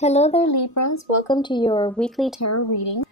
Hello there, Libras. Welcome to your weekly tarot reading.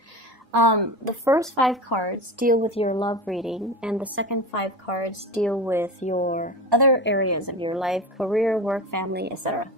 The first 5 cards deal with your love reading, and the second 5 cards deal with your other areas of your life, career, work, family, etc.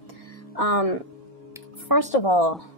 First of all,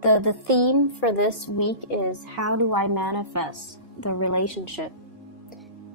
the theme for this week is, how do I manifest the relationship?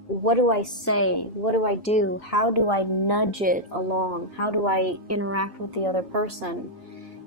What do I say? What do I do? How do I nudge it along? How do I interact with the other person?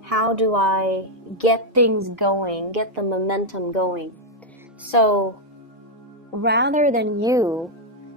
How do I get things going, get the momentum going? So rather than you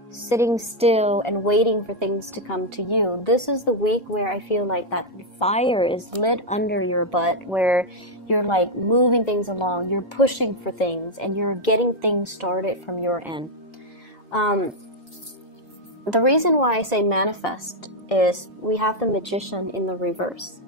sitting still and waiting for things to come to you, this is the week where I feel like that fire is lit under your butt, where you're like moving things along, you're pushing for things, and you're getting things started from your end. The reason why I say manifest is we have the Magician in the reverse.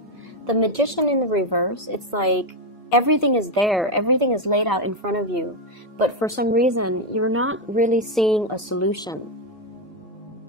The Magician in the reverse, it's like everything is there, everything is laid out in front of you, but for some reason you're not really seeing a solution.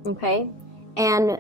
Okay? And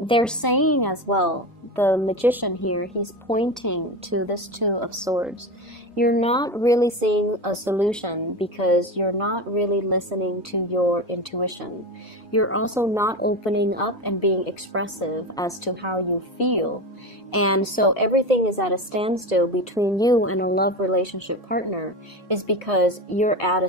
they're saying as well, the Magician here, he's pointing to this Two of Swords. You're not really seeing a solution because you're not really listening to your intuition. You're also not opening up and being expressive as to how you feel. And so everything is at a standstill between you and a love relationship partner is because you're at a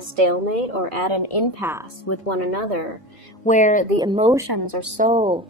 stalemate or at an impasse with one another, where the emotions are so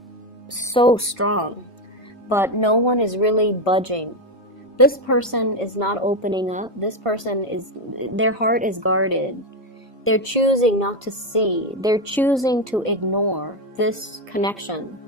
strong, but no one is really budging. This person is not opening up. This person is, their heart is guarded. They're choosing not to see. They're choosing to ignore this connection.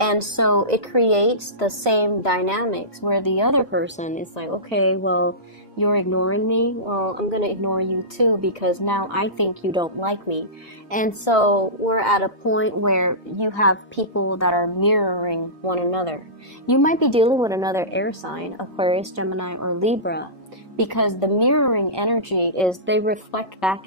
And so it creates the same dynamics where the other person is like, okay, well, you're ignoring me. Well, I'm going to ignore you too, because now I think you don't like me. And so we're at a point where you have people that are mirroring one another. You might be dealing with another air sign, Aquarius, Gemini, or Libra, because the mirroring energy is they reflect back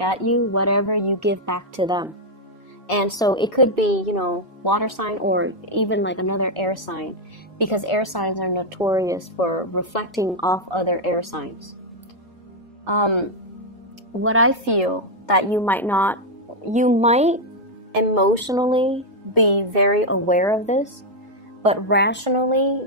at you whatever you give back to them. And so it could be, water sign or even like another air sign, because air signs are notorious for reflecting off other air signs. What I feel that you might emotionally be very aware of this, but rationally,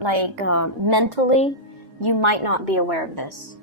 mentally, you might not be aware of this.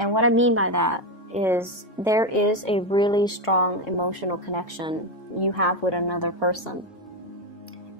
And what I mean by that is there is a really strong emotional connection you have with another person.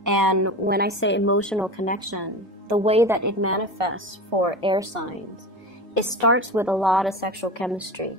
And when I say emotional connection, the way that it manifests for air signs, it starts with a lot of sexual chemistry.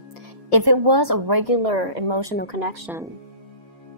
If it was a regular emotional connection,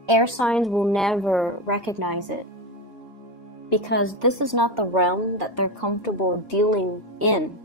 air signs will never recognize it, because this is not the realm that they're comfortable dealing in.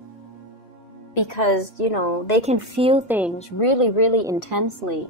Because, they can feel things really, really intensely.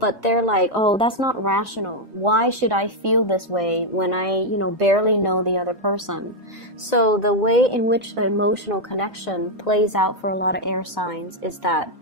But they're like, oh, that's not rational. Why should I feel this way when I, barely know the other person? So the way in which the emotional connection plays out for a lot of air signs is that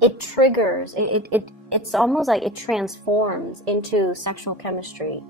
it triggers, it's almost like it transforms into sexual chemistry.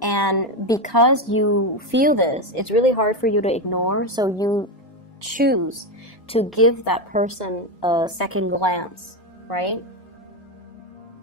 And because you feel this, it's really hard for you to ignore, so you choose to give that person a second glance, right?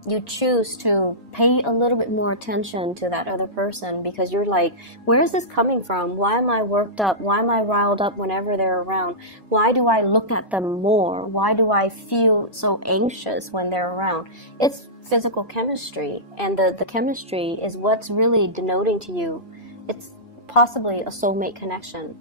You choose to pay a little bit more attention to that other person, because you're like, where is this coming from? Why am I worked up? Why am I riled up whenever they're around? Why do I look at them more? Why do I feel so anxious when they're around? It's physical chemistry, and the chemistry is what's really denoting to you. It's possibly a soulmate connection.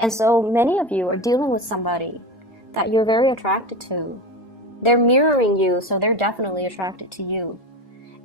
And so many of you are dealing with somebody that you're very attracted to. They're mirroring you, so they're definitely attracted to you.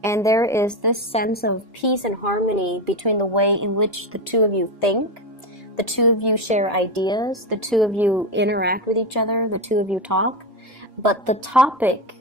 And there is this sense of peace and harmony between the way in which the two of you think, the two of you share ideas, the two of you interact with each other, the two of you talk. But the topic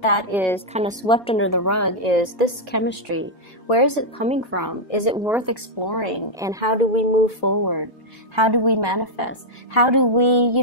that is kind of swept under the rug is this chemistry. Where is it coming from? Is it worth exploring? And how do we move forward? How do we manifest? How do we,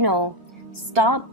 stop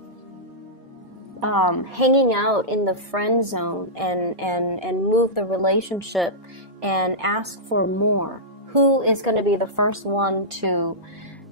hanging out in the friend zone and move the relationship and ask for more? Who is going to be the first one to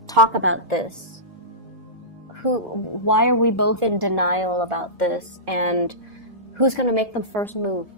talk about this? Why are we both in denial about this? And who's going to make the first move?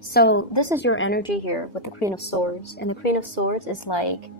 So this is your energy here with the Queen of Swords. And the Queen of Swords is like,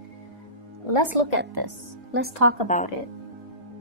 let's look at this. Let's talk about it.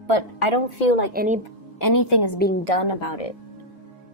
But I don't feel like anything is being done about it.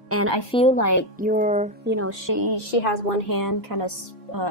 And I feel like she has one hand kind of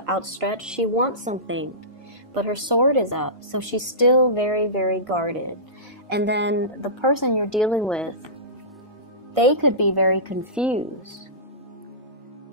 outstretched. She wants something, but her sword is up. So she's still very, very guarded. And then the person you're dealing with, they could be very confused.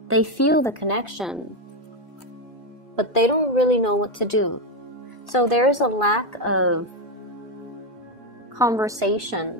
They feel the connection, but they don't really know what to do. So there's a lack of conversation.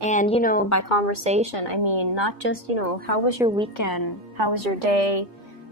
And, by conversation, I mean, not just, how was your weekend? How was your day?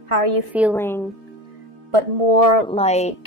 How are you feeling? But more like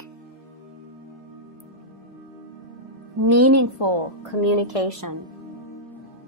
meaningful communication.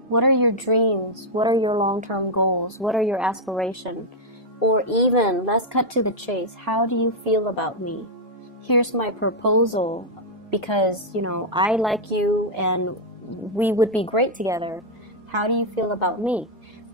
What are your dreams? What are your long-term goals? What are your aspirations? Or even, let's cut to the chase. How do you feel about me? Here's my proposal because, I like you and we would be great together. How do you feel about me?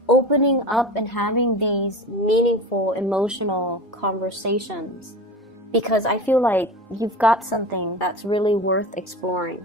Opening up and having these meaningful, emotional conversations, because I feel like you've got something that's really worth exploring.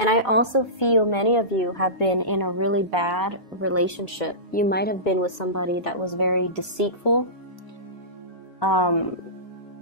And I also feel many of you have been in a really bad relationship. You might have been with somebody that was very deceitful,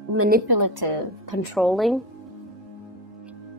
manipulative, controlling.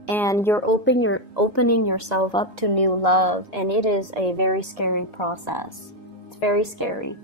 And you're opening yourself up to new love, and it is a very scary process. It's very scary.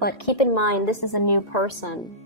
But keep in mind, this is a new person.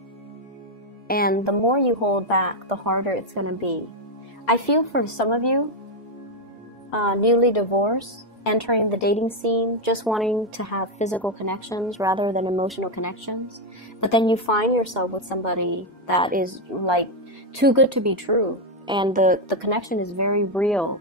And the more you hold back, the harder it's going to be. I feel for some of you, newly divorced, entering the dating scene, just wanting to have physical connections rather than emotional connections. But then you find yourself with somebody that is like too good to be true. And the connection is very real.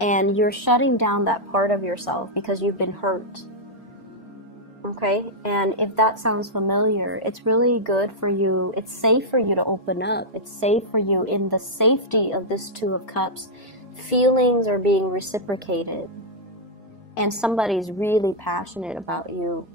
And you're shutting down that part of yourself because you've been hurt. Okay? And if that sounds familiar, it's really good for you. It's safe for you to open up. It's safe for you in the safety of this Two of Cups. Feelings are being reciprocated. And somebody's really passionate about you.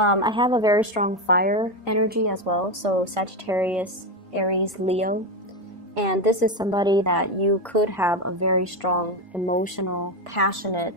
I have a very strong fire energy as well. So Sagittarius, Aries, Leo. And this is somebody that you could have a very strong, emotional, passionate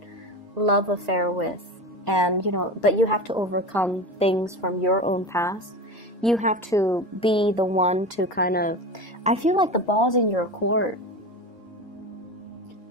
love affair with. And, but you have to overcome things from your own past. You have to be the one to I feel like the ball's in your court.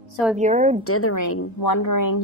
So if you're dithering, wondering,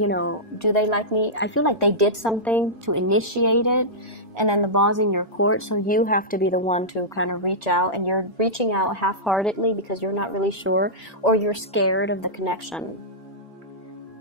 do they like me? I feel like they did something to initiate it. And then the ball's in your court, so you have to be the one to reach out, and you're reaching out half-heartedly because you're not really sure, or you're scared of the connection.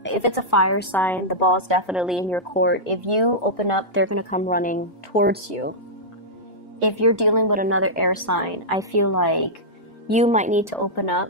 If it's a fire sign, the ball's definitely in your court. If you open up, they're going to come running towards you. If you're dealing with another air sign, I feel like you might need to open up.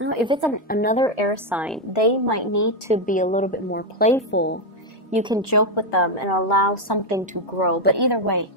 If it's another air sign, they might need to be a little bit more playful. You can joke with them and allow something to grow. But either way,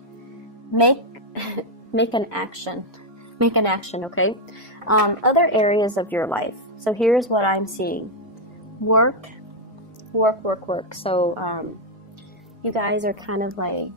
make an action. Make an action, okay? Other areas of your life. So here's what I'm seeing. Work. So you guys are doing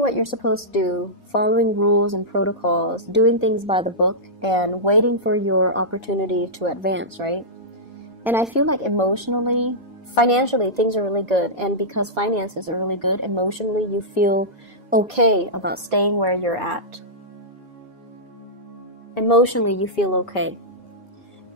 what you're supposed to do, following rules and protocols, doing things by the book, and waiting for your opportunity to advance, right? And I feel like emotionally, financially, things are really good. And because finances are really good, emotionally, you feel okay about staying where you're at. Emotionally, you feel okay.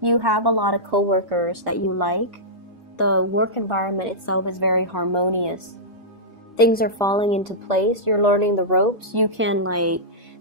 You have a lot of coworkers that you like. The work environment itself is very harmonious. Things are falling into place. You're learning the ropes. You can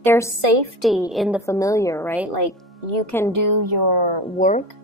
there's safety in the familiar, right? Like you can do your work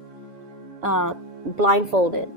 blindfolded.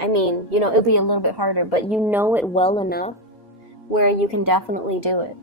I mean, it'll be a little bit harder, but you know it well enough where you can definitely do it.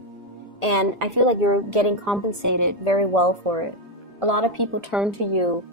And I feel like you're getting compensated very well for it. A lot of people turn to you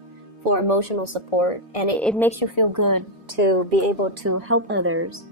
for emotional support, and it makes you feel good to be able to help others.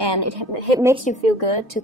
And it makes you feel good to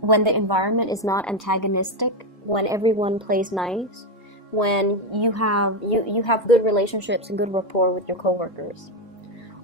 when the environment is not antagonistic, when everyone plays nice, when you have good relationships and good rapport with your coworkers.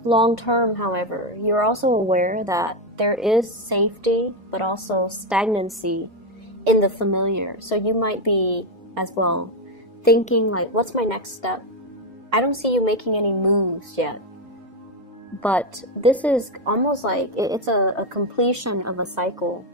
Long term, however, you're also aware that there is safety but also stagnancy in the familiar. So you might be as well thinking like, what's my next step? I don't see you making any moves yet. But this is almost like it's a completion of a cycle.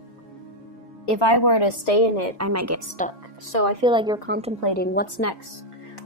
If I were to stay in it, I might get stuck. So I feel like you're contemplating what's next.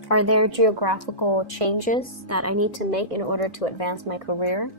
Are there geographical changes that I need to make in order to advance my career?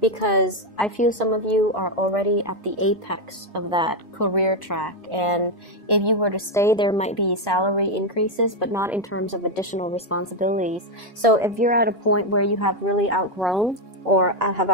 Because I feel some of you are already at the apex of that career track. And if you were to stay, there might be salary increases, but not in terms of additional responsibilities. So if you're at a point where you have really outgrown or have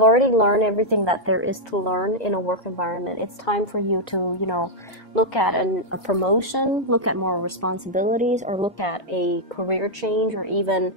already learned everything that there is to learn in a work environment, it's time for you to, look at a promotion, look at more responsibilities, or look at a career change, or even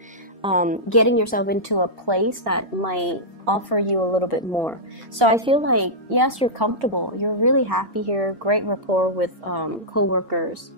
getting yourself into a place that might offer you a little bit more. So I feel like, yes, you're comfortable, you're really happy here, great rapport with co-workers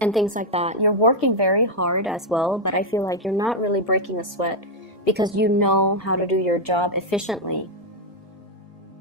and things like that. You're working very hard as well, but I feel like you're not really breaking a sweat because you know how to do your job efficiently.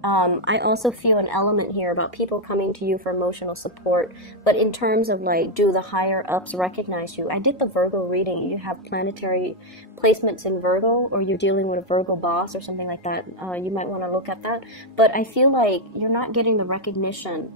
I also feel an element here about people coming to you for emotional support, but in terms of like, do the higher ups recognize you? I did the Virgo reading. You have planetary placements in Virgo, or you're dealing with a Virgo boss or something like that. You might want to look at that. But I feel like you're not getting the recognition.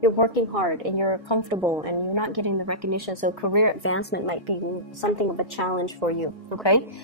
You're working hard and you're comfortable and you're not getting the recognition. So career advancement might be something of a challenge for you. Okay.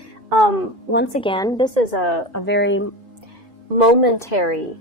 Once again, this is a very momentary,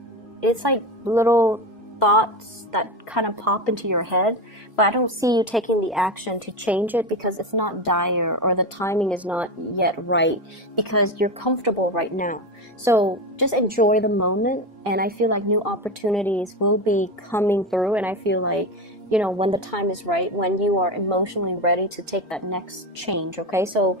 it's like little thoughts that kind of pop into your head, but I don't see you taking the action to change it because it's not dire or the timing is not yet right, because you're comfortable right now. So just enjoy the moment, and I feel like new opportunities will be coming through, and I feel like, when the time is right, when you are emotionally ready to take that next change. Okay, so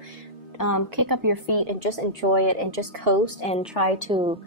kick up your feet and just enjoy it and just coast and try to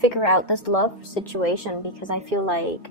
figure out this love situation, because I feel like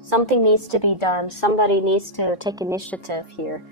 something needs to be done. Somebody needs to take initiative here.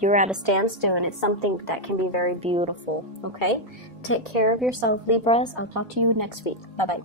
You're at a standstill, and it's something that can be very beautiful. Okay? Take care of yourself, Libras. I'll talk to you next week. Bye-bye.